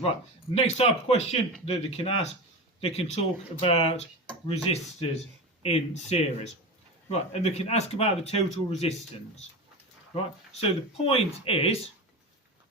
one. Right, next type of question that they can ask, they can talk about resistors in series. Right, and they can ask about the total resistance. Right, so the point is,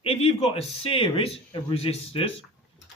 if you've got a series of resistors,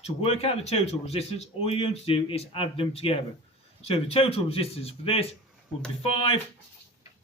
to work out the total resistance, all you're going to do is add them together. So the total resistance for this would be 5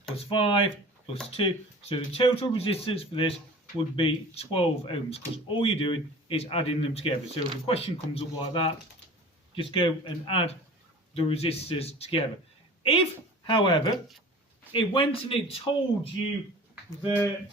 plus 5 plus 2. So the total resistance for this would be 12 ohms, because all you're doing is adding them together. So if the question comes up like that, just go and add the resistors together. If, however, it went and it told you that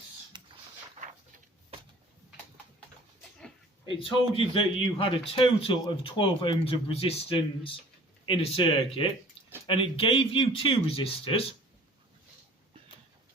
you had a total of 12 ohms of resistance in a circuit, and it gave you two resistors,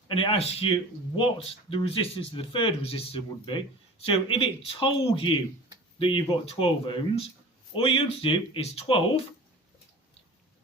and it asked you what the resistance of the third resistor would be. So if it told you that you've got 12 ohms, all you have to do is 12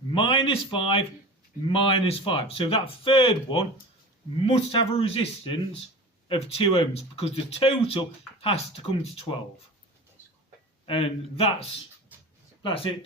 minus 5 minus 5. So that third one must have a resistance of 2 ohms, because the total has to come to 12. And that's it.